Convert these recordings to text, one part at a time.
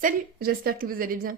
Salut, j'espère que vous allez bien.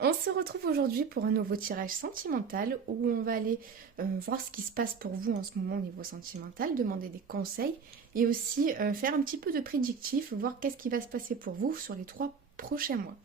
On se retrouve aujourd'hui pour un nouveau tirage sentimental où on va aller voir ce qui se passe pour vous en ce moment au niveau sentimental, demander des conseils et aussi faire un petit peu de prédictif, voir qu'est-ce qui va se passer pour vous sur les 3 prochains mois.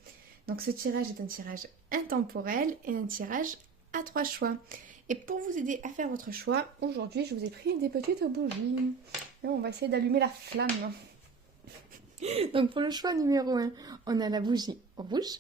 Donc ce tirage est un tirage intemporel et un tirage à 3 choix. Et pour vous aider à faire votre choix, aujourd'hui je vous ai pris des petites bougies. Et on va essayer d'allumer la flamme. Donc pour le choix numéro 1, on a la bougie rouge.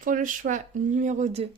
Pour le choix numéro 2,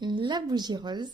la bougie rose.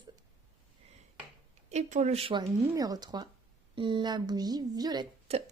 Et pour le choix numéro 3, la bougie violette.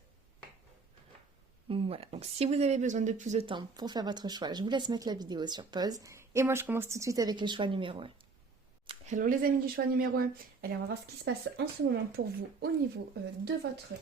Voilà, donc si vous avez besoin de plus de temps pour faire votre choix, je vous laisse mettre la vidéo sur pause. Et moi, je commence tout de suite avec le choix numéro 1. Hello les amis du choix numéro 1. Allez, on va voir ce qui se passe en ce moment pour vous au niveau de votre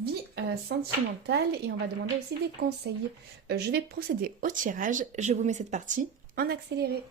vie sentimentale. Et on va demander aussi des conseils. Je vais procéder au tirage. Je vous mets cette partie en accéléré.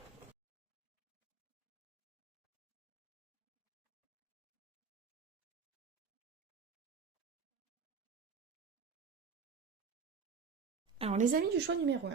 Alors, les amis du choix numéro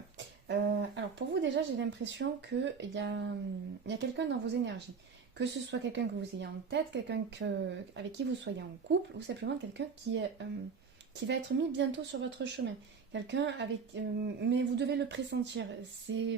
1. Alors, pour vous, déjà, j'ai l'impression qu'il y a quelqu'un dans vos énergies. Que ce soit quelqu'un que vous ayez en tête, avec qui vous soyez en couple, ou simplement quelqu'un qui va être mis bientôt sur votre chemin. Quelqu'un avec. Mais vous devez le pressentir.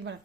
Voilà.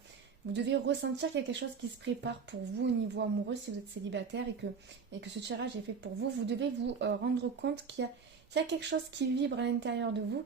Vous devez ressentir qu'il y a quelque chose qui se prépare pour vous au niveau amoureux si vous êtes célibataire et que ce tirage est fait pour vous. Vous devez vous rendre compte qu'il y a quelque chose qui vibre à l'intérieur de vous,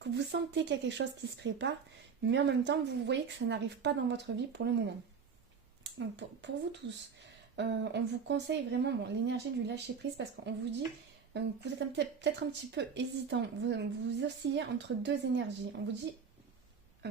que vous sentez qu'il y a quelque chose qui se prépare, mais en même temps, vous voyez que ça n'arrive pas dans votre vie pour le moment. Donc pour vous tous, on vous conseille vraiment l'énergie du lâcher-prise parce qu'on vous dit que vous êtes peut-être un petit peu hésitant. Vous oscillez entre deux énergies. On vous dit euh,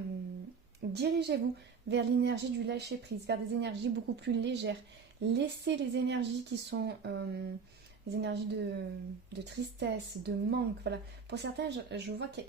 dirigez-vous vers l'énergie du lâcher-prise, vers des énergies beaucoup plus légères. Laissez les énergies qui sont les énergies de tristesse, de manque. Voilà. Pour certains, je vois qu'il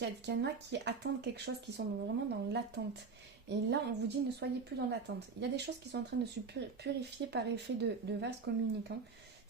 y en a qui attendent quelque chose, qui sont vraiment dans l'attente. Et là, on vous dit ne soyez plus dans l'attente. Il y a des choses qui sont en train de se purifier par effet de vase communicant.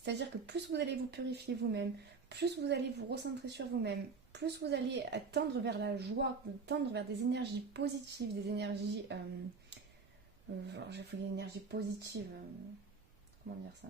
C'est-à-dire que plus vous allez vous purifier vous-même, plus vous allez vous recentrer sur vous-même, plus vous allez tendre vers la joie, tendre vers des énergies positives, des énergies... j'ai fait l'énergie positive. Comment dire ça?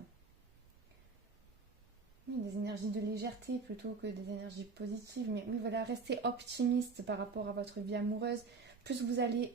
Oui, des énergies de légèreté plutôt que des énergies positives. Mais oui, voilà, restez optimiste par rapport à votre vie amoureuse. Plus vous allez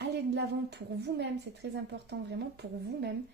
aller de l'avant pour vous-même, c'est très important vraiment pour vous-même.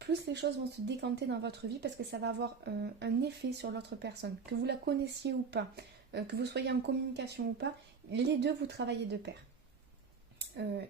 Plus les choses vont se décanter dans votre vie parce que ça va avoir un effet sur l'autre personne. Que vous la connaissiez ou pas, que vous soyez en communication ou pas, les deux vous travaillez de pair.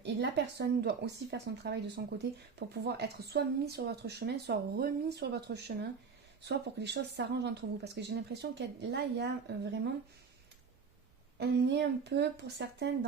Et la personne doit aussi faire son travail de son côté pour pouvoir être soit mis sur votre chemin, soit remis sur votre chemin, soit pour que les choses s'arrangent entre vous. Parce que j'ai l'impression qu'il y a vraiment... On est un peu, pour certains,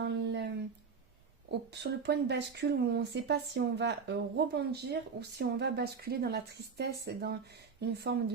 sur le point de bascule où on ne sait pas si on va rebondir ou si on va basculer dans la tristesse, dans une forme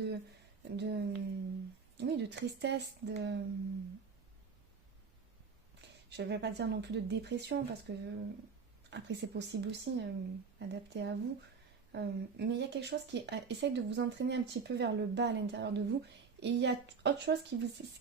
oui, de tristesse, je ne vais pas dire non plus de dépression parce que après c'est possible aussi, adapté à vous. Mais il y a quelque chose qui essaye de vous entraîner un petit peu vers le bas à l'intérieur de vous. Et il y a autre chose qui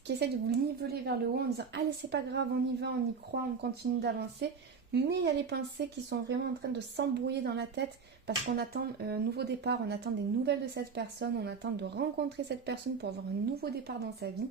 essaie de vous niveler vers le haut en disant allez, c'est pas grave, on y va, on y croit, on continue d'avancer. Mais il y a les pensées qui sont vraiment en train de s'embrouiller dans la tête parce qu'on attend un nouveau départ, on attend des nouvelles de cette personne, on attend de rencontrer cette personne pour avoir un nouveau départ dans sa vie.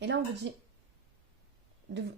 Et là, on vous dit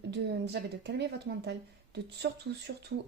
déjà de calmer votre mental, de surtout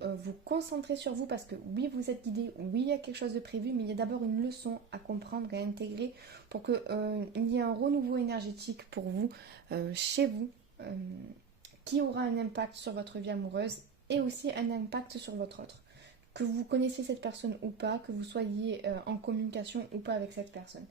vous concentrer sur vous parce que oui, vous êtes guidé, oui, il y a quelque chose de prévu, mais il y a d'abord une leçon à comprendre et à intégrer pour qu'il y ait un renouveau énergétique pour vous, chez vous, qui aura un impact sur votre vie amoureuse et aussi un impact sur votre autre. Que vous connaissiez cette personne ou pas, que vous soyez en communication ou pas avec cette personne.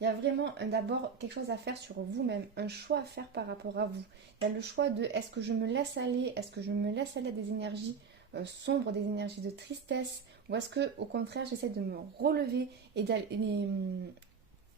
Il y a vraiment d'abord quelque chose à faire sur vous-même, un choix à faire par rapport à vous. Il y a le choix de est-ce que je me laisse aller, est-ce que je me laisse aller à des énergies sombres, des énergies de tristesse, ou est-ce que au contraire j'essaie de me relever et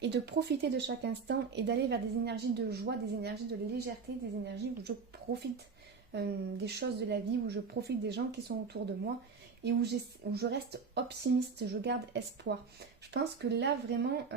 de profiter de chaque instant et d'aller vers des énergies de joie, des énergies de légèreté, des énergies où je profite des choses de la vie, où je profite des gens qui sont autour de moi et où je reste optimiste, je garde espoir. Je pense que là vraiment...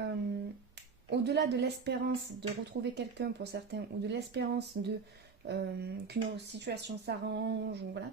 au-delà de l'espérance de retrouver quelqu'un pour certains, ou de l'espérance qu'une situation s'arrange, ou voilà.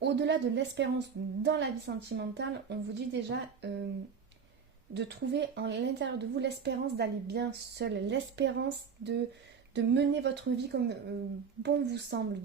Au-delà de l'espérance dans la vie sentimentale, on vous dit déjà de trouver en l'intérieur de vous l'espérance d'aller bien seul, l'espérance de mener votre vie comme bon vous semble.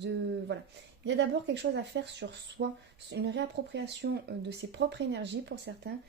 Voilà. Il y a d'abord quelque chose à faire sur soi, une réappropriation de ses propres énergies pour certains,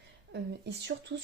et surtout,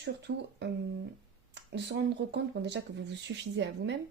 de se rendre compte, bon, déjà que vous vous suffisez à vous-même,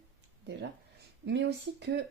déjà, mais aussi que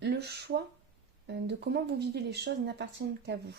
le choix de comment vous vivez les choses n'appartient qu'à vous.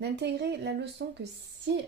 D'intégrer la leçon que si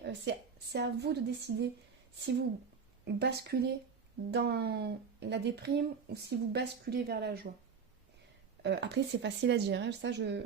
c'est à vous de décider si vous basculez dans la déprime ou si vous basculez vers la joie. Après, c'est facile à dire, hein, ça je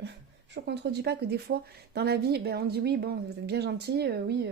ne contredis pas que des fois dans la vie, ben, on dit oui, bon, vous êtes bien gentil, oui,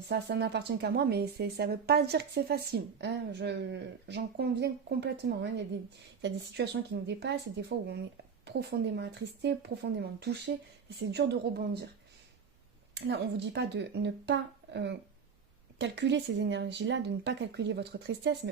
ça n'appartient qu'à moi, mais ça ne veut pas dire que c'est facile. Hein, j'en conviens complètement. Hein, il y a des situations qui nous dépassent, et des fois où on est profondément attristé, profondément touché, et c'est dur de rebondir. Là, on ne vous dit pas de ne pas calculer ces énergies-là, de ne pas calculer votre tristesse,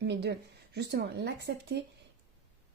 mais de justement l'accepter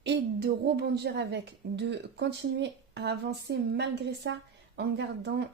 et de rebondir avec, de continuer à avancer malgré ça en gardant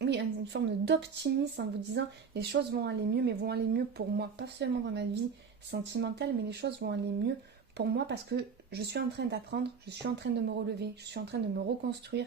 une forme d'optimisme en vous disant les choses vont aller mieux, mais vont aller mieux pour moi, pas seulement dans ma vie sentimentale, mais les choses vont aller mieux pour moi parce que je suis en train d'apprendre, je suis en train de me relever, je suis en train de me reconstruire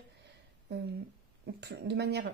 de manière,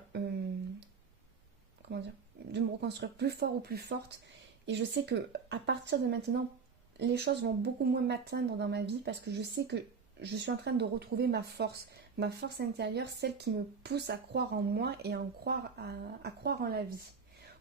comment dire, de me reconstruire plus fort ou plus forte. Et je sais que à partir de maintenant, les choses vont beaucoup moins m'atteindre dans ma vie parce que je sais que je suis en train de retrouver ma force intérieure, celle qui me pousse à croire en moi et à croire en la vie.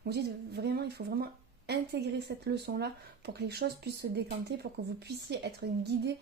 On dit vraiment, il faut vraiment intégrer cette leçon-là pour que les choses puissent se décanter, pour que vous puissiez être guidé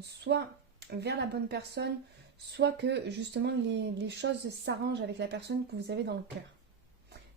soit vers la bonne personne, soit que justement les choses s'arrangent avec la personne que vous avez dans le cœur.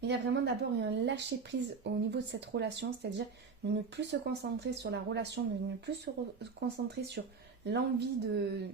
Il y a vraiment d'abord un lâcher prise au niveau de cette relation, c'est-à-dire de ne plus se concentrer sur la relation, de ne plus se concentrer sur l'envie de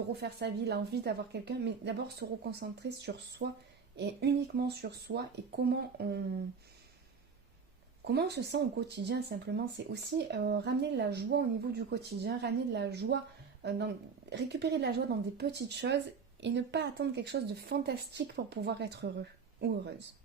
refaire sa vie, l'envie d'avoir quelqu'un, mais d'abord se reconcentrer sur soi et uniquement sur soi et comment on se sent au quotidien simplement. C'est aussi ramener de la joie au niveau du quotidien, ramener de la joie, récupérer de la joie dans des petites choses et ne pas attendre quelque chose de fantastique pour pouvoir être heureux ou heureuse.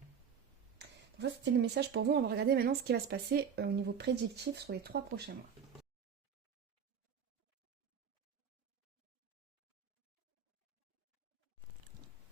Donc ça, c'était le message pour vous. On va regarder maintenant ce qui va se passer au niveau prédictif sur les 3 prochains mois.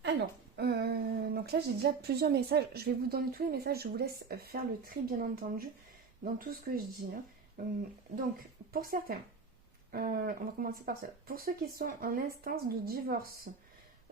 Alors, donc là j'ai déjà plusieurs messages. Je vais vous donner tous les messages. Je vous laisse faire le tri, bien entendu, dans tout ce que je dis. Hein. Donc, pour certains, on va commencer par ça. Pour ceux qui sont en instance de divorce,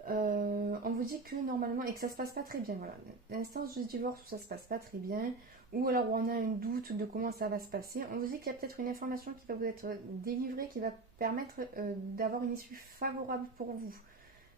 on vous dit que normalement, et que ça se passe pas très bien, voilà. L'instance de divorce où ça se passe pas très bien, ou alors où on a un doute de comment ça va se passer, on vous dit qu'il y a peut-être une information qui va vous être délivrée, qui va permettre d'avoir une issue favorable pour vous.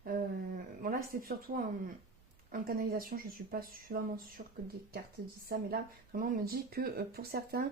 Bon là c'est surtout en canalisation, je suis pas vraiment sûre que des cartes disent ça, mais là vraiment on me dit que pour certains,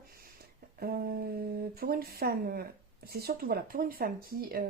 pour une femme, c'est surtout voilà, pour une femme qui a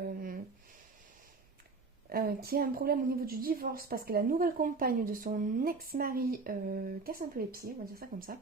un problème au niveau du divorce parce que la nouvelle compagne de son ex-mari casse un peu les pieds, on va dire ça comme ça.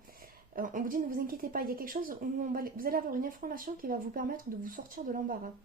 On vous dit ne vous inquiétez pas, il y a quelque chose où vous allez avoir une information qui va vous permettre de vous sortir de l'embarras.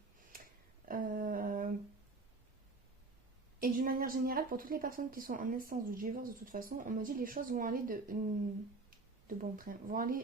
Et d'une manière générale, pour toutes les personnes qui sont en instance de divorce, de toute façon, on me dit que les choses vont aller de bon train,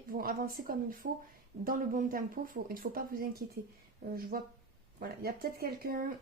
vont avancer comme il faut, dans le bon tempo, il ne faut pas vous inquiéter. Je vois, voilà, il y a peut-être quelqu'un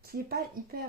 qui n'est pas hyper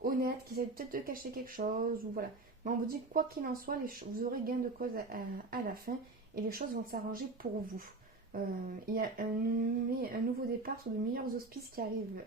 honnête, qui essaie peut-être de cacher quelque chose, ou voilà. Mais on vous dit, quoi qu'il en soit, vous aurez gain de cause à la fin, et les choses vont s'arranger pour vous. Il y a un nouveau départ sur de meilleurs auspices qui arrivent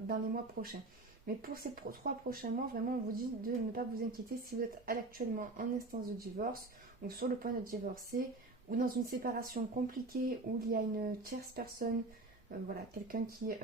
dans les mois prochains. Mais pour ces 3 prochains mois, vraiment, on vous dit de ne pas vous inquiéter si vous êtes actuellement en instance de divorce ou sur le point de divorcer ou dans une séparation compliquée où il y a une tierce personne, voilà, quelqu'un qui est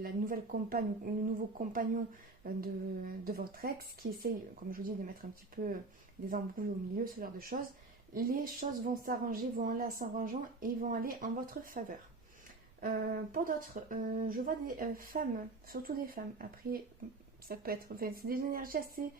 la nouvelle compagne ou le nouveau compagnon de votre ex qui essaye, comme je vous dis, de mettre un petit peu des embrouilles au milieu, ce genre de choses. Les choses vont s'arranger, vont aller à s'arrangeant et vont aller en votre faveur. Pour d'autres, je vois des femmes, surtout des femmes. Après, ça peut être, enfin, c'est des énergies assez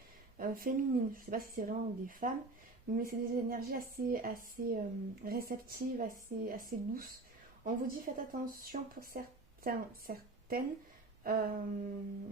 féminines. Je ne sais pas si c'est vraiment des femmes, mais c'est des énergies assez réceptives, assez douces. On vous dit faites attention pour certaines. Euh,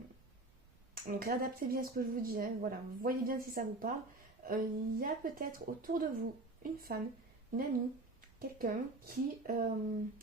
donc réadaptez bien ce que je vous dis, hein, voilà, voyez bien si ça vous parle. Il y a peut-être autour de vous une femme, une amie, quelqu'un qui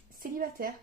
célibataire,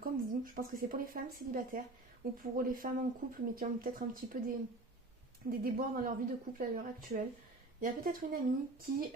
comme vous. Je pense que c'est pour les femmes célibataires ou pour les femmes en couple mais qui ont peut-être un petit peu des déboires dans leur vie de couple à l'heure actuelle. Il y a peut-être une amie qui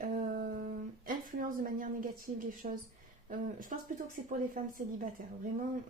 influence de manière négative les choses. Je pense plutôt que c'est pour les femmes célibataires. Vraiment,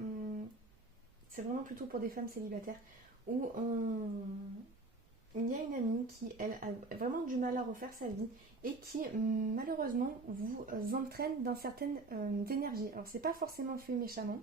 c'est vraiment plutôt pour des femmes célibataires où il y a une amie qui, elle, a vraiment du mal à refaire sa vie et qui, malheureusement, vous entraîne dans certaines énergies. Alors, c'est pas forcément fait méchamment,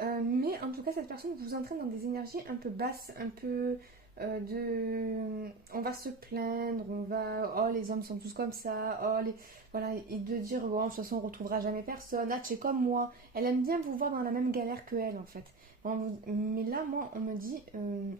mais en tout cas, cette personne vous entraîne dans des énergies un peu basses, un peu on va se plaindre, on va, oh les hommes sont tous comme ça, oh les, voilà, et de dire, bon, de toute façon on retrouvera jamais personne, ah tu es comme moi, elle aime bien vous voir dans la même galère que elle en fait. Bon, mais là, moi, on me dit,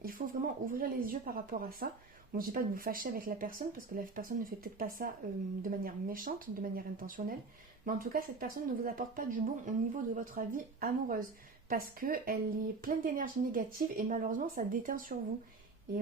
il faut vraiment ouvrir les yeux par rapport à ça. On ne dit pas de vous fâcher avec la personne, parce que la personne ne fait peut-être pas ça de manière méchante, de manière intentionnelle, mais en tout cas, cette personne ne vous apporte pas du bon au niveau de votre vie amoureuse, parce qu'elle est pleine d'énergie négative et malheureusement, ça déteint sur vous. Et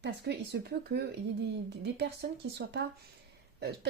parce qu'il se peut qu'il y ait des personnes qui ne soient pas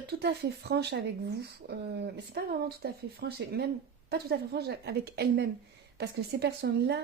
tout à fait franches avec vous. Mais c'est pas vraiment tout à fait franche, et même pas tout à fait franche avec elle-même. Parce que ces personnes-là,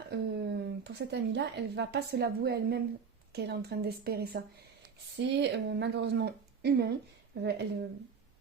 pour cette amie-là, elle va pas se l'avouer elle-même qu'elle est en train d'espérer ça. C'est malheureusement humain.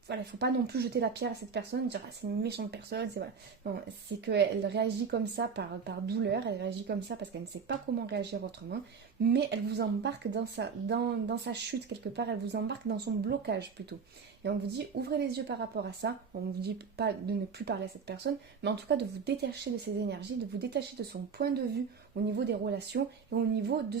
Voilà, il faut pas non plus jeter la pierre à cette personne, dire ah, c'est une méchante personne, c'est voilà. Non, c'est qu'elle réagit comme ça par douleur, elle réagit comme ça parce qu'elle ne sait pas comment réagir autrement, mais elle vous embarque dans sa chute quelque part, elle vous embarque dans son blocage plutôt. Et on vous dit ouvrez les yeux par rapport à ça, on ne vous dit pas de ne plus parler à cette personne, mais en tout cas de vous détacher de ses énergies, de vous détacher de son point de vue au niveau des relations et au niveau de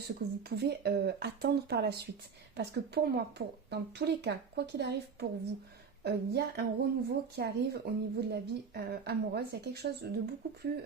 ce que vous pouvez attendre par la suite. Parce que pour moi, dans tous les cas, quoi qu'il arrive pour vous, il y a un renouveau qui arrive au niveau de la vie amoureuse. Il y a quelque chose de beaucoup plus...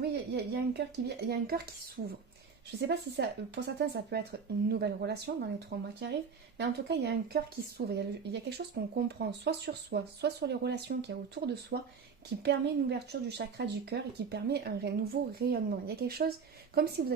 Oui, il y a un cœur il y a un cœur qui s'ouvre. Je ne sais pas si ça... Pour certains, ça peut être une nouvelle relation dans les 3 mois qui arrivent. Mais en tout cas, il y a un cœur qui s'ouvre. Il y a quelque chose qu'on comprend, soit sur soi, soit sur les relations qu'il y a autour de soi, qui permet une ouverture du chakra du cœur et qui permet un nouveau rayonnement. Il y a quelque chose comme si vous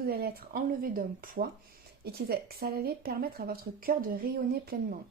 allez être enlevé d'un poids et que ça allait permettre à votre cœur de rayonner pleinement.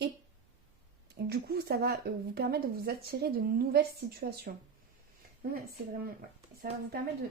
Et du coup, ça va vous permettre de vous attirer de nouvelles situations. C'est vraiment... Ouais. Ça va vous permettre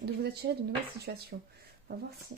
de vous attirer de nouvelles situations. On va voir si...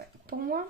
Ouais. Pour moi,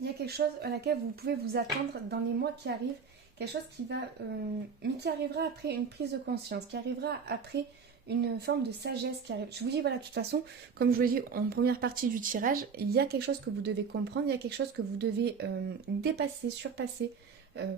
il y a quelque chose à laquelle vous pouvez vous attendre dans les mois qui arrivent. Quelque chose qui va... mais qui arrivera après une prise de conscience, qui arrivera après une forme de sagesse qui arrive. Je vous dis, voilà, de toute façon, comme je vous l'ai dit en première partie du tirage, il y a quelque chose que vous devez comprendre, il y a quelque chose que vous devez dépasser, surpasser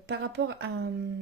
par rapport à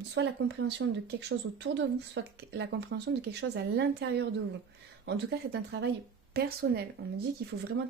soit la compréhension de quelque chose autour de vous, soit la compréhension de quelque chose à l'intérieur de vous. En tout cas, c'est un travail personnel. On me dit qu'il faut vraiment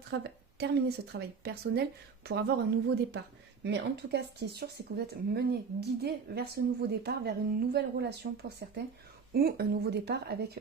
terminer ce travail personnel pour avoir un nouveau départ. Mais en tout cas, ce qui est sûr, c'est que vous êtes mené, guidé vers ce nouveau départ, vers une nouvelle relation pour certains, ou un nouveau départ avec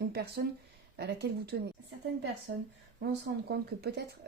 une personne à laquelle vous tenez. Certaines personnes vont se rendre compte que peut-être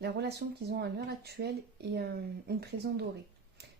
la relation qu'ils ont à l'heure actuelle est une prison dorée.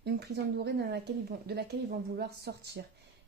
Une prison dorée de laquelle ils vont vouloir sortir.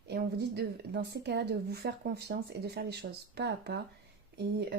Et on vous dit dans ces cas-là de vous faire confiance et de faire les choses pas à pas et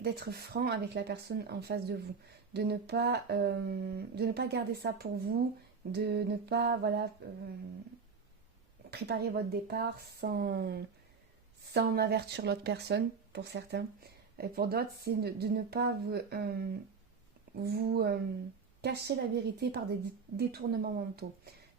d'être franc avec la personne en face de vous. De ne pas garder ça pour vous, de ne pas préparer votre départ sans avertir l'autre personne, pour certains. Et pour d'autres, c'est de ne pas vous cacher la vérité par des détournements mentaux.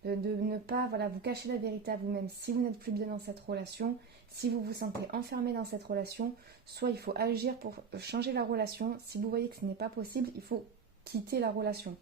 De ne pas vous cacher la vérité à vous-même. Si vous n'êtes plus bien dans cette relation, si vous vous sentez enfermé dans cette relation, soit il faut agir pour changer la relation. Si vous voyez que ce n'est pas possible, il faut quitter la relation.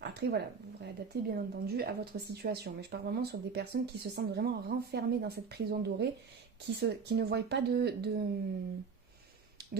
Après, voilà, vous réadaptez bien entendu à votre situation. Mais je parle vraiment sur des personnes qui se sentent vraiment renfermées dans cette prison dorée, qui ne voient pas de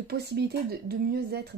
possibilité de mieux-être,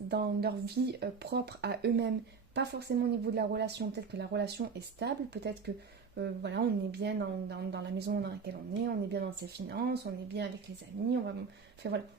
dans leur vie propre à eux-mêmes. Pas forcément au niveau de la relation. Peut-être que la relation est stable, peut-être que on est bien dans la maison dans laquelle on est bien dans ses finances, on est bien avec les amis,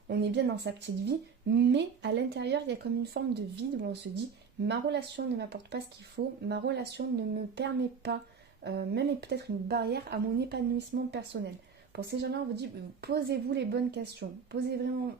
on est bien dans sa petite vie, mais à l'intérieur, il y a comme une forme de vide où on se dit ma relation ne m'apporte pas ce qu'il faut, ma relation ne me permet pas, même est peut-être une barrière à mon épanouissement personnel. Pour ces gens-là, on vous dit, posez-vous les bonnes questions, posez-vous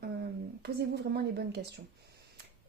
vraiment les bonnes questions.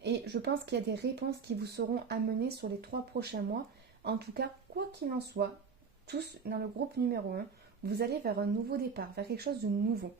Et je pense qu'il y a des réponses qui vous seront amenées sur les 3 prochains mois. En tout cas, quoi qu'il en soit, tous dans le groupe numéro 1, vous allez vers un nouveau départ, vers quelque chose de nouveau.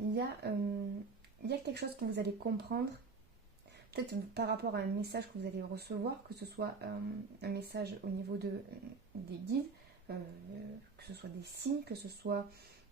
Il y a quelque chose que vous allez comprendre, peut-être par rapport à un message que vous allez recevoir, que ce soit un message au niveau des guides, que ce soit des signes, que ce soit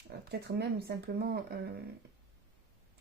peut-être même simplement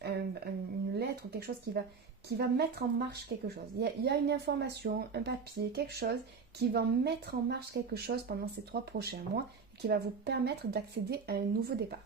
une lettre ou quelque chose qui va mettre en marche quelque chose. Il y a une information, un papier, quelque chose qui va mettre en marche quelque chose pendant ces 3 prochains mois et qui va vous permettre d'accéder à un nouveau départ.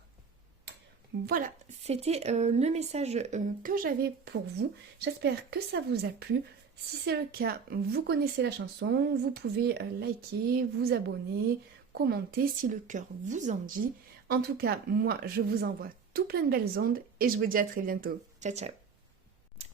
Voilà, c'était le message que j'avais pour vous. J'espère que ça vous a plu. Si c'est le cas, vous connaissez la chanson, vous pouvez liker, vous abonner, commenter si le cœur vous en dit. En tout cas, moi, je vous envoie tout plein de belles ondes et je vous dis à très bientôt. Ciao, ciao.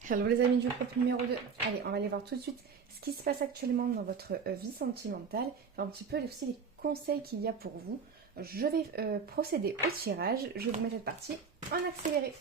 Hello les amis du groupe numéro 2. Allez, on va aller voir tout de suite ce qui se passe actuellement dans votre vie sentimentale, un petit peu aussi les conseils qu'il y a pour vous. Je vais procéder au tirage. Je vais vous mettre cette partie en accéléré.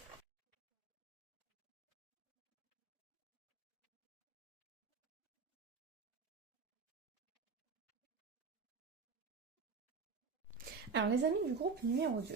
Alors les amis du groupe numéro 2.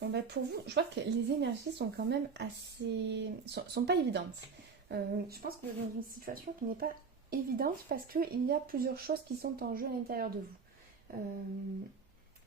Bon ben pour vous, je vois que les énergies sont quand même assez... sont pas évidentes. Je pense que vous êtes dans une situation qui n'est pas évidente parce qu'il y a plusieurs choses qui sont en jeu à l'intérieur de vous.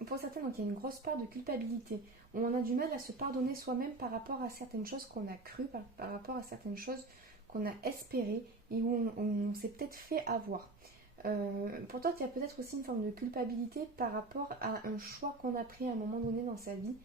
Pour certains, donc, il y a une grosse part de culpabilité, où on a du mal à se pardonner soi-même par rapport à certaines choses qu'on a crues, par rapport à certaines choses qu'on a espérées et où on s'est peut-être fait avoir. Pour toi, il y a peut-être aussi une forme de culpabilité par rapport à un choix qu'on a pris à un moment donné dans sa vie,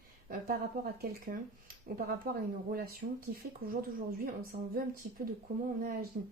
par rapport à quelqu'un ou par rapport à une relation qui fait qu'au jour d'aujourd'hui, on s'en veut un petit peu de comment on a agi.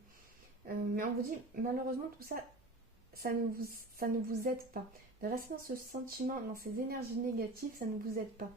Mais on vous dit, malheureusement, tout ça, ça ne vous aide pas. De rester dans ce sentiment, dans ces énergies négatives, ça ne vous aide pas.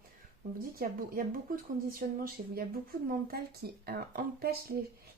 On vous dit qu'il y a beaucoup de conditionnement chez vous, il y a beaucoup de mental qui empêche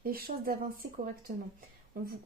les choses d'avancer correctement. On vous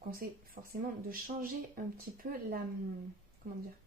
conseille forcément de changer un petit peu comment dire,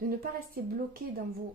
de ne pas rester bloqué dans vos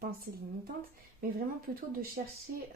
pensées limitantes, mais vraiment plutôt de chercher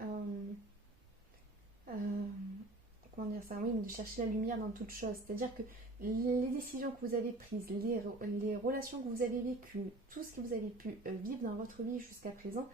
comment dire ça, oui, de chercher la lumière dans toute chose. C'est-à-dire que les décisions que vous avez prises, les relations que vous avez vécues, tout ce que vous avez pu vivre dans votre vie jusqu'à présent,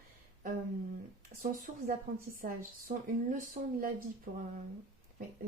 sont source d'apprentissage, sont une leçon de la vie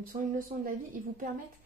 sont une leçon de la vie et vous permettent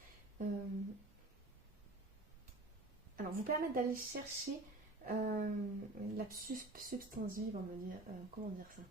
vous permettent d'aller chercher la substance vive, on va dire, comment dire ça.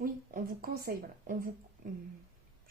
Oui, on vous conseille, voilà, je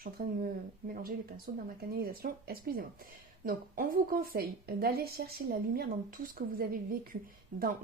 suis en train de me mélanger les pinceaux dans ma canalisation, excusez-moi. Donc, on vous conseille d'aller chercher la lumière dans tout ce que vous avez vécu,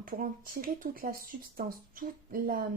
pour en tirer toute la substance, toute la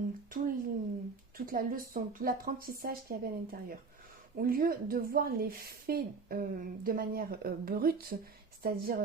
leçon, tout l'apprentissage qu'il y avait à l'intérieur. Au lieu de voir les faits de manière brute, c'est-à-dire,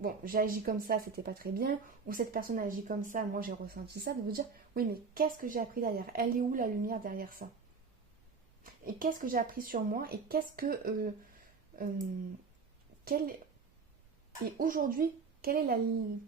bon, j'ai agi comme ça, c'était pas très bien, ou cette personne a agi comme ça, moi j'ai ressenti ça, de vous dire, oui, mais qu'est-ce que j'ai appris derrière? Elle est où la lumière derrière ça? Et qu'est-ce que j'ai appris sur moi? Et qu'est-ce que... et aujourd'hui, quelle est la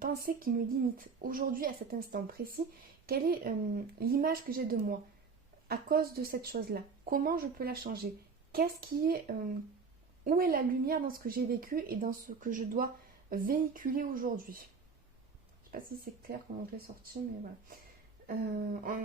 pensée qui me limite? Aujourd'hui, à cet instant précis, quelle est l'image que j'ai de moi à cause de cette chose-là? Comment je peux la changer? Qu'est-ce qui est... où est la lumière dans ce que j'ai vécu et dans ce que je dois véhiculer aujourd'hui? Je ne sais pas si c'est clair comment je l'ai sorti, mais voilà.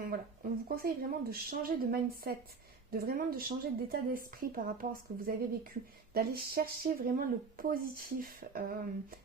Voilà. On vous conseille vraiment de changer de mindset, de changer d'état d'esprit par rapport à ce que vous avez vécu, d'aller chercher vraiment le positif,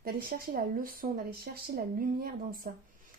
d'aller chercher la leçon, d'aller chercher la lumière dans ça.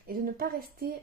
Et de ne pas rester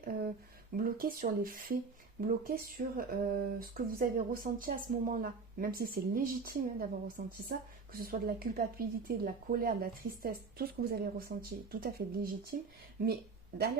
bloqué sur les faits, bloqué sur ce que vous avez ressenti à ce moment-là. Même si c'est légitime d'avoir ressenti ça, que ce soit de la culpabilité, de la colère, de la tristesse, tout ce que vous avez ressenti est tout à fait légitime. Mais à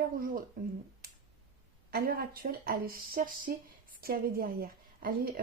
l'heure actuelle, allez chercher ce qu'il y avait derrière. Allez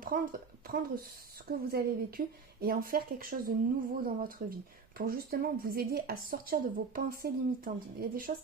prendre ce que vous avez vécu et en faire quelque chose de nouveau dans votre vie. Pour justement vous aider à sortir de vos pensées limitantes. Il y a des choses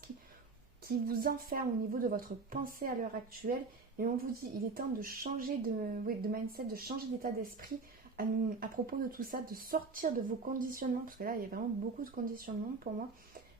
qui vous enferment au niveau de votre pensée à l'heure actuelle Et on vous dit, il est temps de changer de mindset, de changer d'état d'esprit à propos de tout ça, de sortir de vos conditionnements, parce que là, il y a vraiment beaucoup de conditionnements pour moi,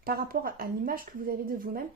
par rapport à l'image que vous avez de vous-même.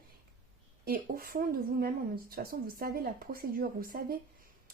Et au fond de vous-même, on me dit, de toute façon, vous savez la procédure, vous savez,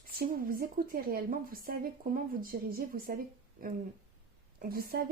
si vous vous écoutez réellement, vous savez comment vous diriger, vous savez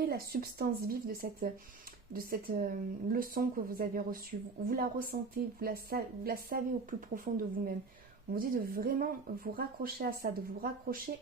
la substance vive de cette leçon que vous avez reçue. Vous la ressentez, vous la savez au plus profond de vous-même. On vous dit de vraiment vous raccrocher à ça, de vous raccrocher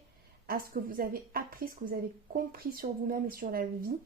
à ce que vous avez appris, ce que vous avez compris sur vous-même et sur la vie,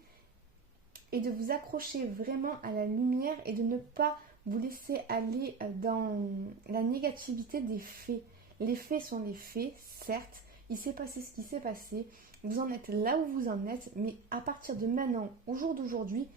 et de vous accrocher vraiment à la lumière et de ne pas vous laisser aller dans la négativité des faits. Les faits sont les faits, certes, il s'est passé ce qui s'est passé, vous en êtes là où vous en êtes, mais à partir de maintenant, au jour d'aujourd'hui,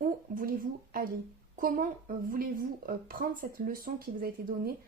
où voulez-vous aller? Comment voulez-vous prendre cette leçon qui vous a été donnée?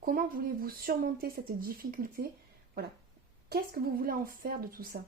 Comment voulez-vous surmonter cette difficulté? Voilà. Qu'est-ce que vous voulez en faire de tout ça?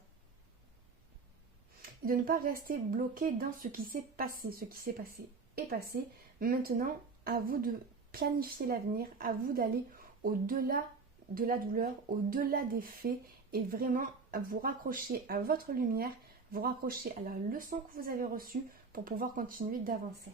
Et de ne pas rester bloqué dans ce qui s'est passé. Ce qui s'est passé est passé. Maintenant, à vous de planifier l'avenir, à vous d'aller au-delà de la douleur, au-delà des faits, et vraiment vous raccrocher à votre lumière, vous raccrocher à la leçon que vous avez reçue pour pouvoir continuer d'avancer.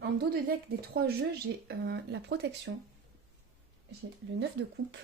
En dos de deck des 3 jeux, j'ai la protection, j'ai le 9 de coupe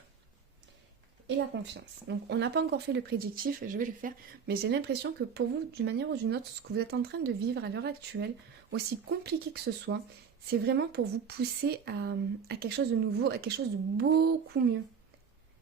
et la confiance. Donc on n'a pas encore fait le prédictif, je vais le faire, mais j'ai l'impression que pour vous, d'une manière ou d'une autre, ce que vous êtes en train de vivre à l'heure actuelle, aussi compliqué que ce soit, c'est vraiment pour vous pousser à quelque chose de nouveau, à quelque chose de beaucoup mieux.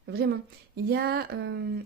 Vraiment. Il y a,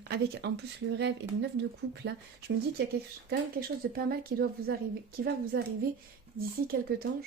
avec en plus le rêve et le 9 de coupe, là, je me dis qu'il y a quand même quelque chose de pas mal qui va vous arriver d'ici quelques temps.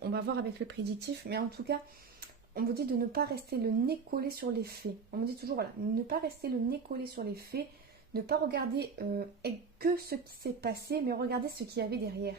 On va voir avec le prédictif, mais en tout cas, on vous dit de ne pas rester le nez collé sur les faits. On me dit toujours, voilà, ne pas rester le nez collé sur les faits, ne pas regarder que ce qui s'est passé, mais regarder ce qu'il y avait derrière.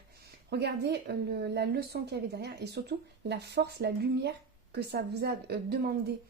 Regardez la leçon qu'il y avait derrière et surtout la force, la lumière que ça vous a demandé.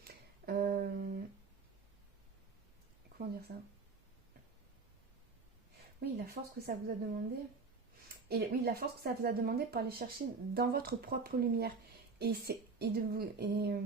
Comment dire ça? Oui, la force que ça vous a demandé. Et oui, la force que ça vous a demandé pour aller chercher dans votre propre lumière. Et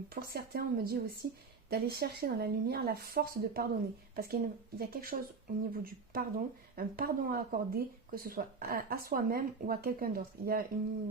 pour certains, on me dit aussi d'aller chercher dans la lumière la force de pardonner. Parce qu'il y a quelque chose au niveau du pardon, un pardon à accorder, que ce soit à soi-même ou à quelqu'un d'autre. Il y a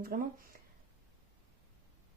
vraiment...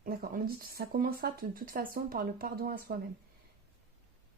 D'accord, on me dit que ça commencera de toute façon par le pardon à soi-même.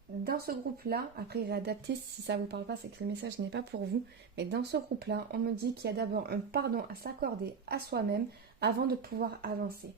Dans ce groupe-là, après réadapter, si ça ne vous parle pas, c'est que le message n'est pas pour vous. Mais dans ce groupe-là, on me dit qu'il y a d'abord un pardon à s'accorder à soi-même avant de pouvoir avancer.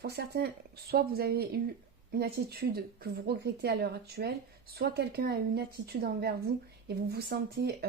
Pour certains, soit vous avez eu une attitude que vous regrettez à l'heure actuelle, soit quelqu'un a eu une attitude envers vous et vous vous sentez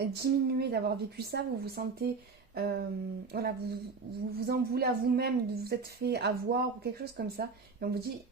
diminué d'avoir vécu ça, vous vous sentez, voilà, vous en voulez à vous-même, de vous être fait avoir ou quelque chose comme ça. Et on vous dit,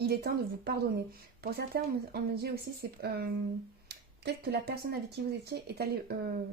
il est temps de vous pardonner. Pour certains, on me dit aussi, c'est peut-être que la personne avec qui vous étiez est allée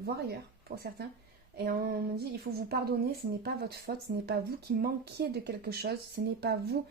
voir ailleurs, pour certains. Et on me dit, il faut vous pardonner, ce n'est pas votre faute, ce n'est pas vous qui manquiez de quelque chose, ce n'est pas vous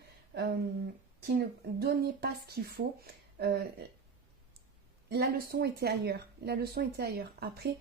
qui ne donnez pas ce qu'il faut. La leçon était ailleurs. La leçon était ailleurs. Après,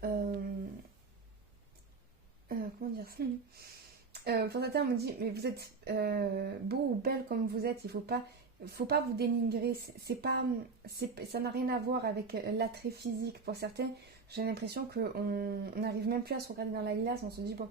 comment dire ça? Pour certains, on me dit, mais vous êtes beau ou belle comme vous êtes, il faut pas vous dénigrer, ça n'a rien à voir avec l'attrait physique. Pour certains, j'ai l'impression qu'on n'arrive même plus à se regarder dans la glace, on se dit, bon,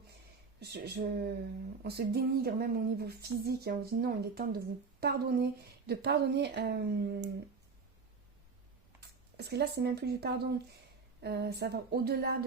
on se dénigre même au niveau physique et on se dit non, il est temps de vous pardonner, parce que là, c'est même plus du pardon, ça va au-delà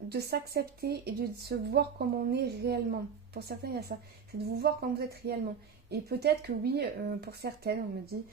de s'accepter et de se voir comme on est réellement. Pour certains, il y a ça. C'est de vous voir comme vous êtes réellement. Et peut-être que oui, pour certaines, on me dit,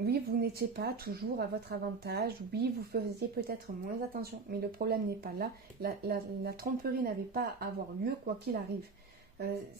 oui, vous n'étiez pas toujours à votre avantage. Oui, vous faisiez peut-être moins attention. Mais le problème n'est pas là. La tromperie n'avait pas à avoir lieu, quoi qu'il arrive.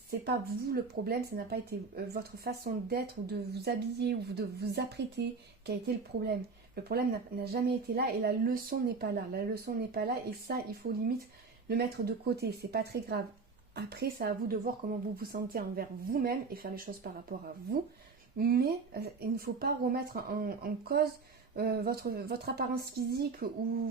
C'est pas vous le problème, ça n'a pas été votre façon d'être ou de vous habiller ou de vous apprêter qui a été le problème. Le problème n'a jamais été là et la leçon n'est pas là. La leçon n'est pas là et ça, il faut limite le mettre de côté. C'est pas très grave. Après, c'est à vous de voir comment vous vous sentez envers vous-même et faire les choses par rapport à vous. Mais il ne faut pas remettre en cause votre apparence physique ou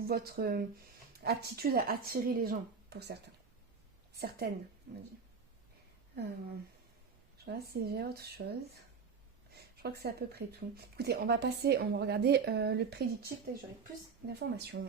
votre aptitude à attirer les gens, pour certains. Certaines, on me dit. Je vois si j'ai autre chose. Je crois que c'est à peu près tout. Écoutez, on va passer, on va regarder le prédictif, peut-être j'aurai plus d'informations.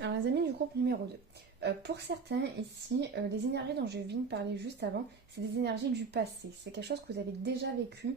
Alors les amis du groupe numéro 2. Pour certains ici, les énergies dont je viens de parler juste avant, c'est des énergies du passé. C'est quelque chose que vous avez déjà vécu,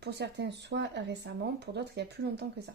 pour certains soit récemment, pour d'autres il y a plus longtemps que ça.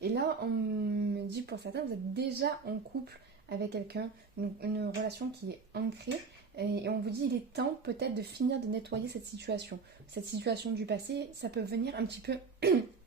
Et là, on me dit pour certains, vous êtes déjà en couple avec quelqu'un, une relation qui est ancrée, et on vous dit il est temps peut-être de finir de nettoyer cette situation. Cette situation du passé, ça peut venir un petit peu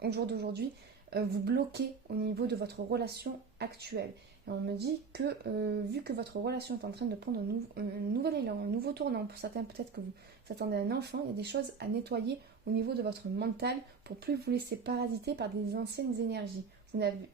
au jour d'aujourd'hui, vous bloquer au niveau de votre relation actuelle. Et on me dit que vu que votre relation est en train de prendre un nouvel élan, un nouveau tournant, pour certains peut-être que vous attendez un enfant, il y a des choses à nettoyer au niveau de votre mental pour plus vous laisser parasiter par des anciennes énergies.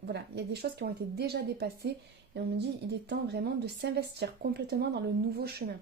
Voilà, il y a des choses qui ont été déjà dépassées et on me dit il est temps vraiment de s'investir complètement dans le nouveau chemin.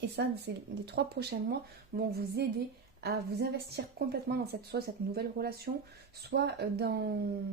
Et ça, les 3 prochains mois vont vous aider à vous investir complètement dans soit cette nouvelle relation, soit dans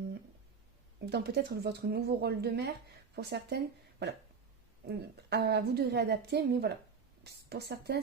peut-être votre nouveau rôle de mère. Pour certaines, voilà, à vous de réadapter, mais voilà, pour certains,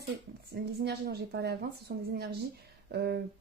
les énergies dont j'ai parlé avant, ce sont des énergies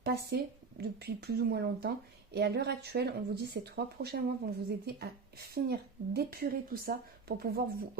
passées depuis plus ou moins longtemps. Et à l'heure actuelle, on vous dit ces 3 prochains mois vont vous aider à finir d'épurer tout ça pour pouvoir vous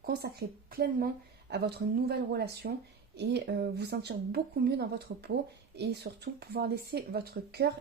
consacrer pleinement à votre nouvelle relation et vous sentir beaucoup mieux dans votre peau et surtout pouvoir laisser votre cœur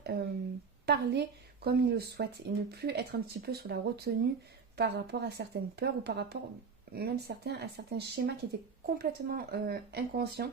parler comme il le souhaite et ne plus être un petit peu sur la retenue par rapport à certaines peurs ou par rapport même à certains schémas qui étaient complètement inconscients.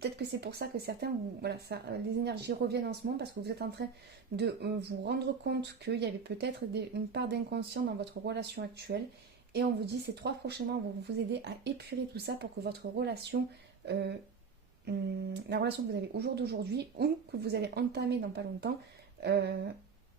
Peut-être que c'est pour ça que certains, voilà, les énergies reviennent en ce moment parce que vous êtes en train de vous rendre compte qu'il y avait peut-être une part d'inconscient dans votre relation actuelle. Et on vous dit ces 3 prochains mois vont vous aider à épurer tout ça pour que votre relation, la relation que vous avez au jour d'aujourd'hui ou que vous allez entamer dans pas longtemps,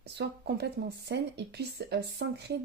soit complètement saine et puisse s'ancrer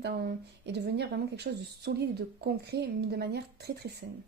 et devenir vraiment quelque chose de solide et de concret, mais de manière très très saine.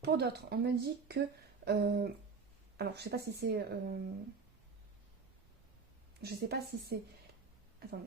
Pour d'autres, on me dit que alors je sais pas si c'est je sais pas si c'est attendez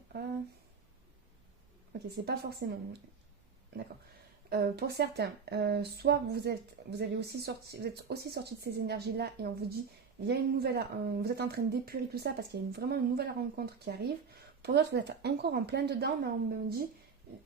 ok, c'est pas forcément d'accord. Pour certains, soit vous avez aussi vous êtes aussi sorti de ces énergies-là et on vous dit il y a une nouvelle, vous êtes en train d'épurer tout ça parce qu'il y a vraiment une nouvelle rencontre qui arrive. Pour d'autres, vous êtes encore en plein dedans, mais on me dit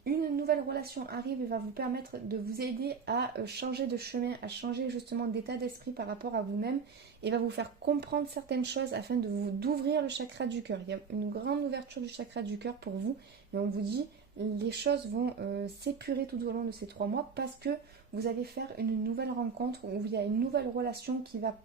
une nouvelle relation arrive et va vous permettre de vous aider à changer de chemin, à changer justement d'état d'esprit par rapport à vous-même et va vous faire comprendre certaines choses afin d'ouvrir le chakra du cœur. Il y a une grande ouverture du chakra du cœur pour vous et on vous dit les choses vont s'épurer tout au long de ces 3 mois parce que vous allez faire une nouvelle rencontre où il y a une nouvelle relation qui va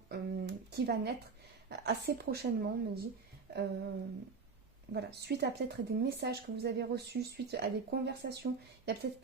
naître assez prochainement, on me dit. Voilà, suite à peut-être des messages que vous avez reçus, suite à des conversations, il y a peut-être...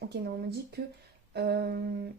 Ok, non, on me dit que... alors,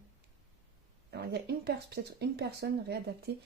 il y a peut-être une personne réadaptée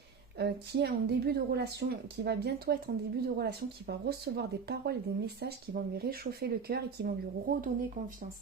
qui est en début de relation, qui va bientôt être en début de relation, qui va recevoir des paroles et des messages qui vont lui réchauffer le cœur et qui vont lui redonner confiance.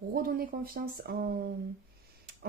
Redonner confiance en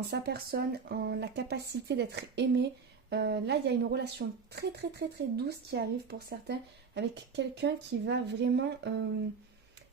sa personne, en la capacité d'être aimé. Là, il y a une relation très très très très douce qui arrive pour certains avec quelqu'un qui va vraiment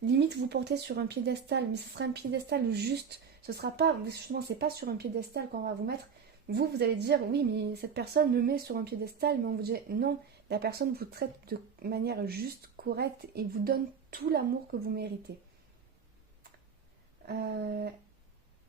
limite vous porter sur un piédestal, mais ce sera un piédestal juste. Ce sera pas, justement, c'est pas sur un piédestal qu'on va vous mettre. Vous allez dire oui, mais cette personne me met sur un piédestal, mais on vous dit non, la personne vous traite de manière juste, correcte et vous donne tout l'amour que vous méritez.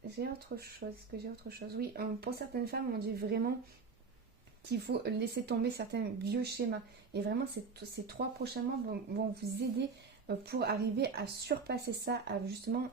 J'ai autre chose. Est-ce que j'ai autre chose? Oui, pour certaines femmes, on dit vraiment qu'il faut laisser tomber certains vieux schémas. Et vraiment, ces 3 prochains mois vont vous aider pour arriver à surpasser ça, à justement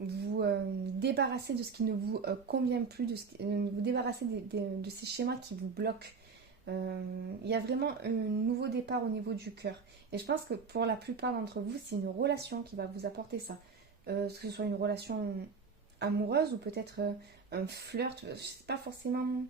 vous débarrasser de ce qui ne vous convient plus, vous débarrasser de ces schémas qui vous bloquent. Il y a vraiment un nouveau départ au niveau du cœur. Et je pense que pour la plupart d'entre vous, c'est une relation qui va vous apporter ça. Que ce soit une relation amoureuse ou peut-être un flirt, c'est pas forcément...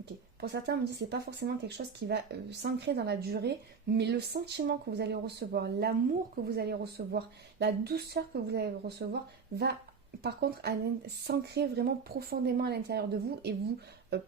Ok. Pour certains, on me dit que c'est pas forcément quelque chose qui va s'ancrer dans la durée, mais le sentiment que vous allez recevoir, l'amour que vous allez recevoir, la douceur que vous allez recevoir va par contre s'ancrer vraiment profondément à l'intérieur de vous et vous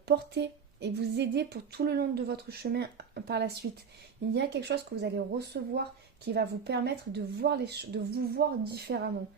porter et vous aider pour tout le long de votre chemin par la suite. Il y a quelque chose que vous allez recevoir qui va vous permettre de voir de vous voir différemment.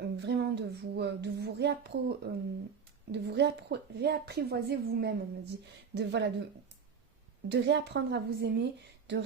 Vraiment de vous réapprivoiser vous-même, on me dit. Voilà, de réapprendre à vous aimer, de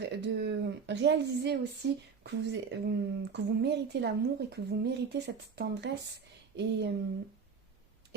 réaliser aussi que vous méritez l'amour et que vous méritez cette tendresse et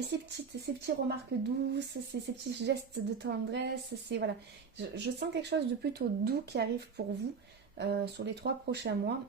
ces petites remarques douces, ces petits gestes de tendresse, voilà. Je sens quelque chose de plutôt doux qui arrive pour vous sur les 3 prochains mois.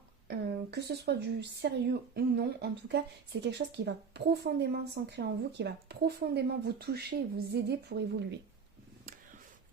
Que ce soit du sérieux ou non, en tout cas, c'est quelque chose qui va profondément s'ancrer en vous, qui va profondément vous toucher et vous aider pour évoluer.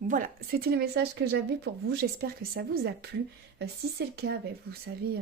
Voilà, c'était le message que j'avais pour vous. J'espère que ça vous a plu. Si c'est le cas, ben, vous savez,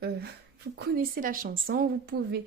vous connaissez la chanson. Vous pouvez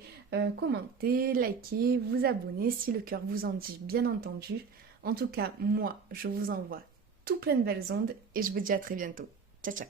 commenter, liker, vous abonner si le cœur vous en dit, bien entendu. En tout cas, moi, je vous envoie tout plein de belles ondes et je vous dis à très bientôt. Ciao, ciao.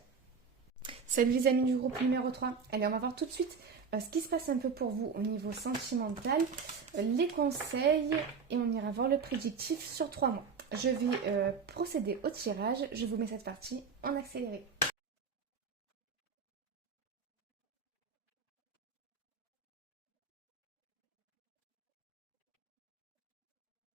Salut les amis du groupe numéro 3. Allez, on va voir tout de suite ce qui se passe un peu pour vous au niveau sentimental, les conseils et on ira voir le prédictif sur 3 mois. Je vais procéder au tirage. Je vous mets cette partie en accéléré.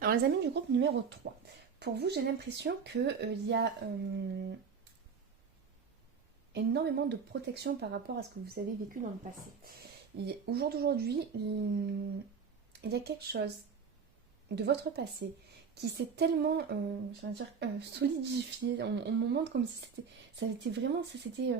Alors les amis du groupe numéro 3, pour vous j'ai l'impression qu'il y a énormément de protection par rapport à ce que vous avez vécu dans le passé. Au jour d'aujourd'hui, il y a quelque chose de votre passé qui s'est tellement solidifié. On me montre comme si ça s'était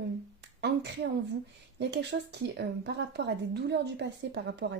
ancré en vous. Il y a quelque chose qui, par rapport à des douleurs du passé, par rapport à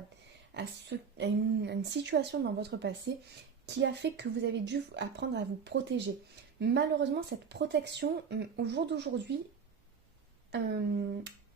une situation dans votre passé, qui a fait que vous avez dû apprendre à vous protéger. Malheureusement, cette protection, au jour d'aujourd'hui,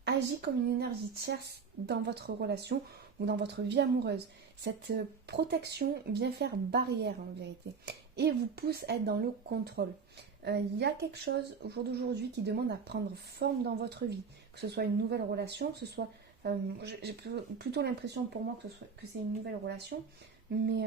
agit comme une énergie tierce dans votre relation ou dans votre vie amoureuse. Cette protection vient faire barrière en vérité et vous pousse à être dans le contrôle. Il y a quelque chose au jour d'aujourd'hui qui demande à prendre forme dans votre vie, que ce soit une nouvelle relation, que ce soit... j'ai plutôt l'impression pour moi que c'est une nouvelle relation, mais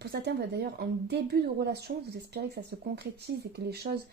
pour certains, vous êtes d'ailleurs en début de relation, vous espérez que ça se concrétise et que les choses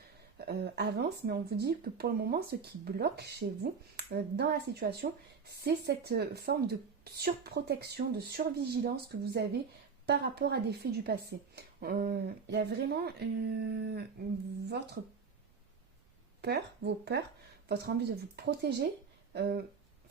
avancent, mais on vous dit que pour le moment, ce qui bloque chez vous dans la situation, c'est cette forme de surprotection, de survigilance que vous avez par rapport à des faits du passé. Il y a vraiment votre peur, vos peurs, votre envie de vous protéger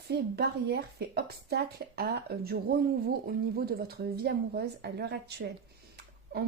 fait barrière, fait obstacle à du renouveau au niveau de votre vie amoureuse à l'heure actuelle. On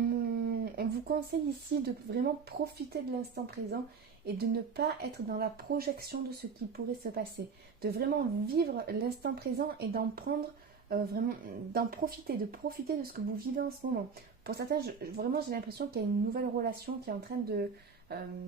vous conseille ici de vraiment profiter de l'instant présent et de ne pas être dans la projection de ce qui pourrait se passer. De vraiment vivre l'instant présent et d'en prendre vraiment, d'en profiter, de profiter de ce que vous vivez en ce moment. Pour certains, vraiment j'ai l'impression qu'il y a une nouvelle relation qui est en train de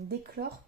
d'éclore.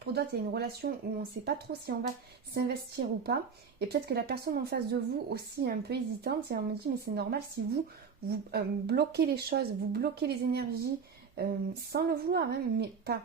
Pour d'autres, il y a une relation où on ne sait pas trop si on va s'investir ou pas. Et peut-être que la personne en face de vous aussi est un peu hésitante. Et on me dit, mais c'est normal si vous bloquez les choses, vous bloquez les énergies sans le vouloir, hein, mais par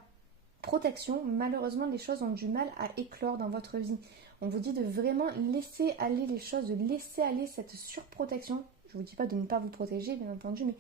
protection, malheureusement, les choses ont du mal à éclore dans votre vie. On vous dit de vraiment laisser aller les choses, de laisser aller cette surprotection. Je ne vous dis pas de ne pas vous protéger, bien entendu, mais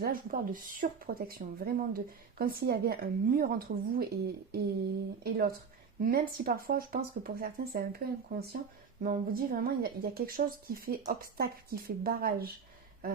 là, je vous parle de surprotection, vraiment comme s'il y avait un mur entre vous et l'autre. Même si parfois, je pense que pour certains, c'est un peu inconscient, mais on vous dit vraiment, il y a quelque chose qui fait obstacle, qui fait barrage. Il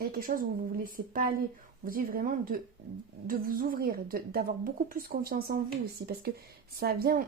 y a quelque chose où vous ne vous laissez pas aller. On vous dit vraiment de vous ouvrir, d'avoir beaucoup plus confiance en vous aussi, parce que ça vient...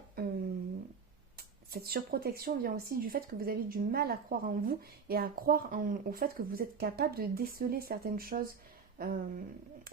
cette surprotection vient aussi du fait que vous avez du mal à croire en vous et à croire au fait que vous êtes capable de déceler certaines choses,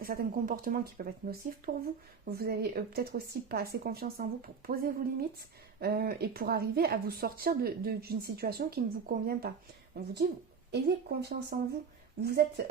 certains comportements qui peuvent être nocifs pour vous. Vous avez peut-être aussi pas assez confiance en vous pour poser vos limites et pour arriver à vous sortir d'une situation qui ne vous convient pas. On vous dit, ayez confiance en vous. Vous êtes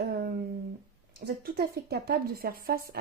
tout à fait capable de faire face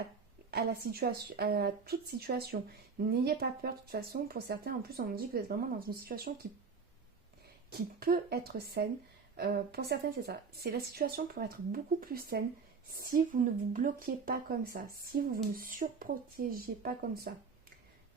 à la situation, à toute situation. N'ayez pas peur de toute façon. Pour certains, en plus, on nous dit que vous êtes vraiment dans une situation qui peut être saine. Pour certains, c'est ça. C'est la situation pour être beaucoup plus saine si vous ne vous bloquiez pas comme ça, si vous ne surprotégiez pas comme ça.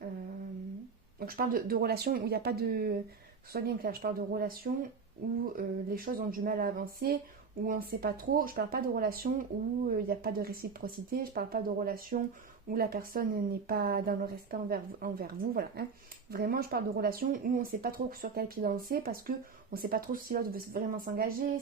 Donc je parle de relations où il n'y a pas de... Sois bien clair, je parle de relations où les choses ont du mal à avancer, où on ne sait pas trop. Je parle pas de relations où il n'y a pas de réciprocité. Je parle pas de relations où la personne n'est pas dans le respect envers vous. Voilà, hein. Vraiment, je parle de relations où on ne sait pas trop sur quel pied danser parce que on ne sait pas trop si l'autre veut vraiment s'engager.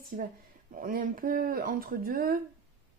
On est un peu entre deux,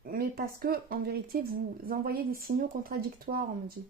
mais parce que en vérité, vous envoyez des signaux contradictoires, on me dit.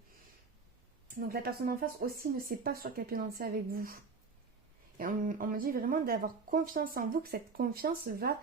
Donc la personne en face aussi ne sait pas sur quel pied danser avec vous. Et on me dit vraiment d'avoir confiance en vous, que cette confiance va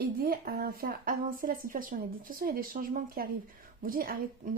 aider à faire avancer la situation. De toute façon, il y a des changements qui arrivent. On vous dit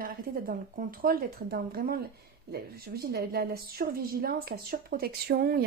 arrêtez d'être dans le contrôle, d'être dans vraiment, je vous dis, la survigilance, la surprotection.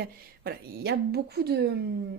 Voilà, il y a beaucoup de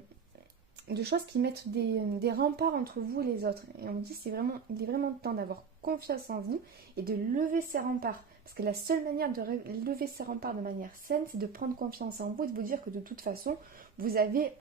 choses qui mettent des remparts entre vous et les autres. Et on me dit il est vraiment temps d'avoir confiance en vous et de lever ces remparts. Parce que la seule manière de lever ces remparts de manière saine, c'est de prendre confiance en vous et de vous dire que de toute façon, vous avez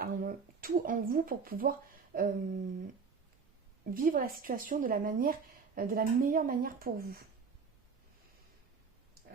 tout en vous pour pouvoir vivre la situation de la meilleure manière pour vous.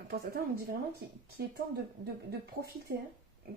Pour certains, on me dit vraiment qu'il est temps de profiter, hein,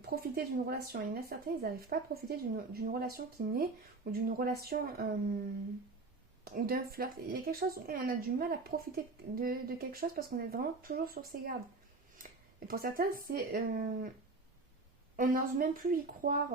profiter d'une relation. Et il y en a certains, ils n'arrivent pas à profiter d'une relation qui naît ou d'une relation ou d'un flirt. Il y a quelque chose où on a du mal à profiter de quelque chose parce qu'on est vraiment toujours sur ses gardes. Et pour certains, on n'ose même plus y croire.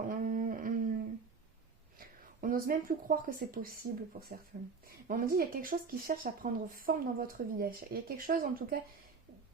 On n'ose même plus croire que c'est possible pour certains. On me dit il y a quelque chose qui cherche à prendre forme dans votre vie. Il y a quelque chose en tout cas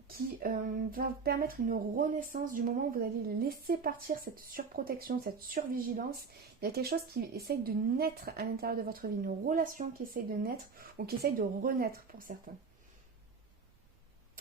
qui va vous permettre une renaissance du moment où vous allez laisser partir cette surprotection, cette survigilance. Il y a quelque chose qui essaye de naître à l'intérieur de votre vie, une relation qui essaye de naître ou qui essaye de renaître pour certains.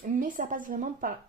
Mais ça passe vraiment par...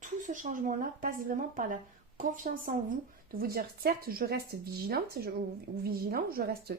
Tout ce changement-là passe vraiment par la confiance en vous, de vous dire, certes, je reste vigilante ou vigilant, je reste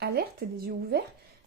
alerte, les yeux ouverts,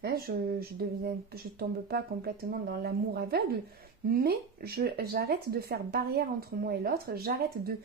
hein, je tombe pas complètement dans l'amour aveugle, mais j'arrête de faire barrière entre moi et l'autre, j'arrête de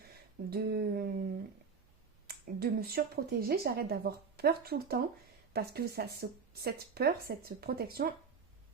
me surprotéger, j'arrête d'avoir peur tout le temps, parce que cette peur, cette protection,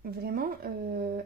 vraiment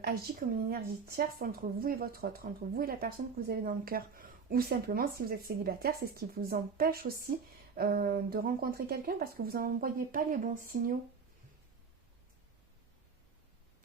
agit comme une énergie tierce entre vous et votre autre, entre vous et la personne que vous avez dans le cœur. Ou simplement, si vous êtes célibataire, c'est ce qui vous empêche aussi de rencontrer quelqu'un parce que vous n'envoyez pas les bons signaux.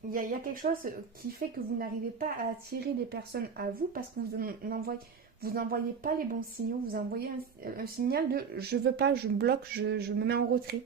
Il y a quelque chose qui fait que vous n'arrivez pas à attirer les personnes à vous parce que vous n'envoyez pas les bons signaux. Vous envoyez un signal de je veux pas, je bloque, je me mets en retrait.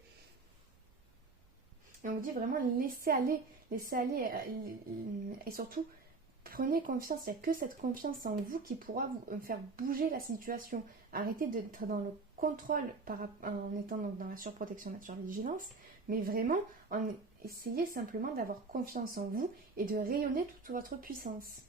Et on vous dit vraiment laissez aller et surtout prenez confiance, il n'y a que cette confiance en vous qui pourra vous faire bouger la situation. Arrêtez d'être dans le contrôle en étant dans la surprotection, la survigilance, mais vraiment essayez simplement d'avoir confiance en vous et de rayonner toute votre puissance.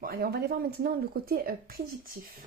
Bon, allez, on va aller voir maintenant le côté prédictif.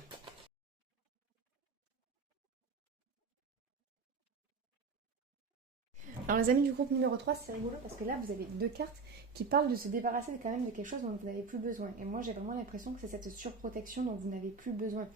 Alors les amis du groupe numéro 3, c'est rigolo parce que là vous avez deux cartes qui parlent de se débarrasser quand même de quelque chose dont vous n'avez plus besoin. Et moi j'ai vraiment l'impression que c'est cette surprotection dont vous n'avez plus besoin.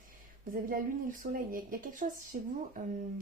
Vous avez la lune et le soleil. Il y a quelque chose chez vous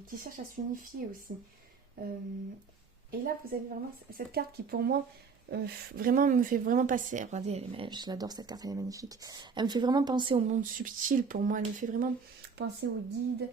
qui cherche à s'unifier aussi. Et là vous avez vraiment cette carte qui pour moi vraiment me fait vraiment passer. Regardez, je l'adore cette carte, elle est magnifique. Elle me fait vraiment penser au monde subtil pour moi. Elle me fait vraiment penser aux guides.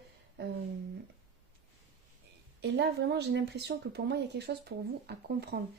Et là, vraiment, j'ai l'impression que pour moi, il y a quelque chose pour vous à comprendre.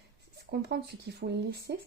Comprendre ce qu'il faut laisser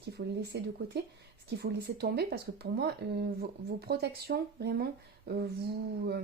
de côté, ce qu'il faut laisser tomber, parce que pour moi, vos protections, vraiment,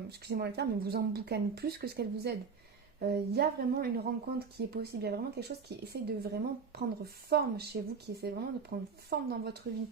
excusez-moi le terme, mais vous emboucanent plus que ce qu'elles vous aident. Il y a vraiment une rencontre qui est possible, il y a vraiment quelque chose qui essaye de vraiment prendre forme chez vous, qui essaie vraiment de prendre forme dans votre vie.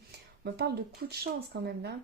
On me parle de coup de chance quand même, là.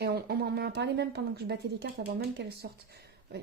Et on m'en a parlé même pendant que je battais les cartes, avant même qu'elles sortent.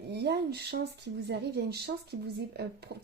Il y a une chance qui vous arrive, il y a une chance qui vous est,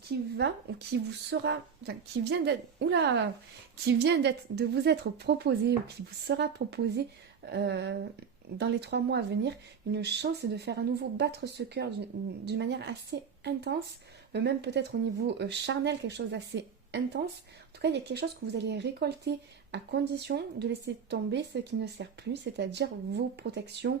qui va ou qui vous sera, enfin, qui vient de vous être proposée ou qui vous sera proposée dans les 3 mois à venir, une chance de faire à nouveau battre ce cœur d'une manière assez intense, même peut-être au niveau charnel, quelque chose d'assez intense. En tout cas, il y a quelque chose que vous allez récolter à condition de laisser tomber ce qui ne sert plus, c'est-à-dire vos protections,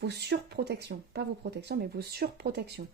vos surprotections, pas vos protections, mais vos surprotections.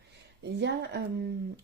Il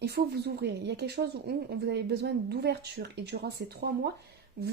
faut vous ouvrir. Il y a quelque chose où vous avez besoin d'ouverture. Et durant ces 3 mois, on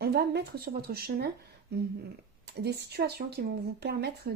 va mettre sur votre chemin des situations qui vont vous permettre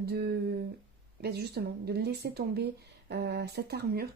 ben justement, de laisser tomber cette armure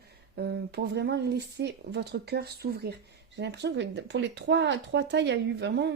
pour vraiment laisser votre cœur s'ouvrir. J'ai l'impression que pour les trois tas, il y a eu vraiment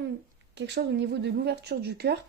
quelque chose au niveau de l'ouverture du cœur.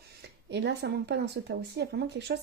Et là, ça ne manque pas dans ce tas aussi. Il y a vraiment quelque chose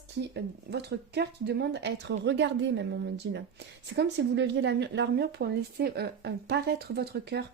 votre cœur qui demande à être regardé, même, on me dit là. C'est comme si vous leviez l'armure pour laisser paraître votre cœur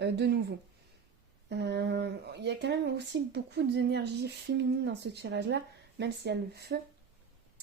de nouveau. Il y a quand même aussi beaucoup d'énergie féminine dans ce tirage-là, même s'il y a le feu.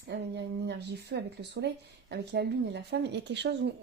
Il y a une énergie feu avec le soleil, avec la lune et la femme. Il y a quelque chose où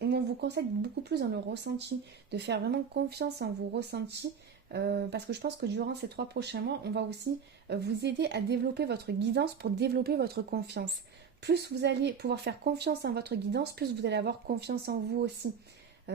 on vous conseille beaucoup plus dans le ressenti, de faire vraiment confiance en vos ressentis, parce que je pense que durant ces 3 prochains mois, on va aussi vous aider à développer votre guidance pour développer votre confiance. Plus vous allez pouvoir faire confiance en votre guidance, plus vous allez avoir confiance en vous aussi.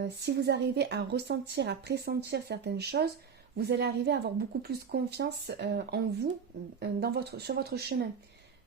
Si vous arrivez à ressentir, à pressentir certaines choses, vous allez arriver à avoir beaucoup plus confiance en vous sur votre chemin.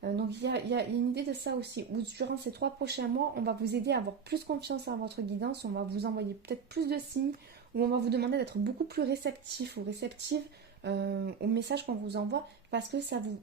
Donc il y a une idée de ça aussi, où durant ces 3 prochains mois, on va vous aider à avoir plus confiance en votre guidance, on va vous envoyer peut-être plus de signes, ou on va vous demander d'être beaucoup plus réceptif ou réceptive au message qu'on vous envoie, parce que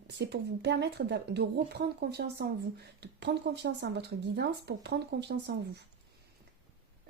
c'est pour vous permettre de reprendre confiance en vous, de prendre confiance en votre guidance pour prendre confiance en vous.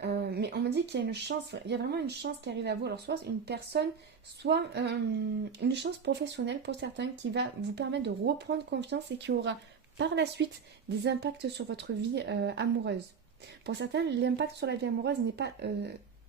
Mais on me dit qu'il y a une chance, il y a vraiment une chance qui arrive à vous. Alors soit une personne, soit une chance professionnelle pour certains qui va vous permettre de reprendre confiance et qui aura par la suite des impacts sur votre vie amoureuse. Pour certains, l'impact sur la vie amoureuse n'est pas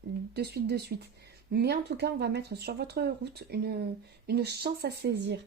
de suite. Mais en tout cas, on va mettre sur votre route une chance à saisir.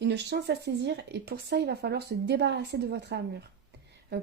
Une chance à saisir, et pour ça, il va falloir se débarrasser de votre armure.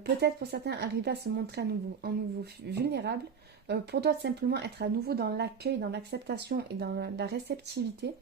Peut-être pour certains arriver à se montrer à nouveau vulnérable, pour d'autres simplement être à nouveau dans l'accueil, dans l'acceptation et dans la réceptivité.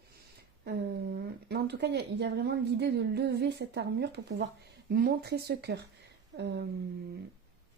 Mais en tout cas, il y a vraiment l'idée de lever cette armure pour pouvoir montrer ce cœur.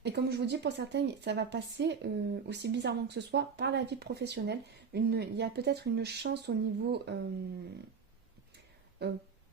Et comme je vous dis, pour certains, ça va passer, aussi bizarrement que ce soit, par la vie professionnelle. Il y a peut-être une chance au niveau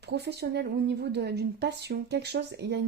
professionnel ou au niveau d'une passion, quelque chose, il y a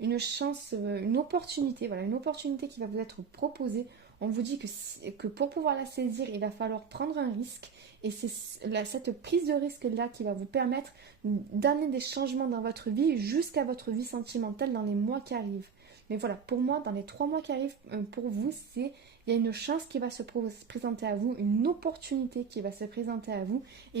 une chance, une opportunité, voilà, une opportunité qui va vous être proposée. On vous dit que pour pouvoir la saisir, il va falloir prendre un risque, et c'est cette prise de risque-là qui va vous permettre d'amener des changements dans votre vie jusqu'à votre vie sentimentale dans les mois qui arrivent. Mais voilà, pour moi, dans les 3 mois qui arrivent, pour vous, il y a une chance qui va se présenter à vous, une opportunité qui va se présenter à vous, et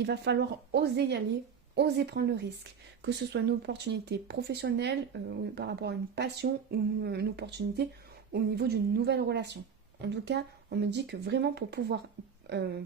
il va falloir oser y aller, oser prendre le risque, que ce soit une opportunité professionnelle par rapport à une passion, ou une opportunité au niveau d'une nouvelle relation. En tout cas, on me dit que vraiment pour pouvoir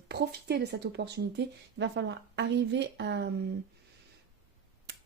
profiter de cette opportunité, il va falloir arriver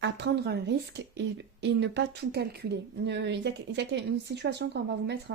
à prendre un risque et ne pas tout calculer. Il y a une situation qu'on va vous mettre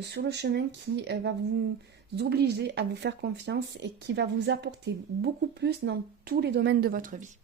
sur le chemin qui va vous obliger à vous faire confiance et qui va vous apporter beaucoup plus dans tous les domaines de votre vie.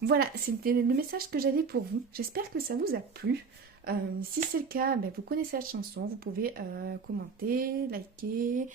Voilà, c'était le message que j'avais pour vous. J'espère que ça vous a plu. Si c'est le cas, vous connaissez la chanson, vous pouvez commenter, liker,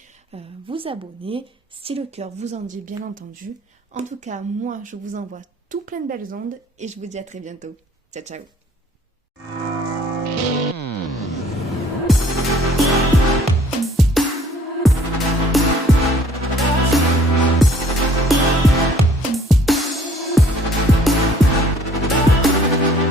vous abonner, si le cœur vous en dit bien entendu. En tout cas, moi, je vous envoie tout plein de belles ondes et je vous dis à très bientôt. Ciao, ciao.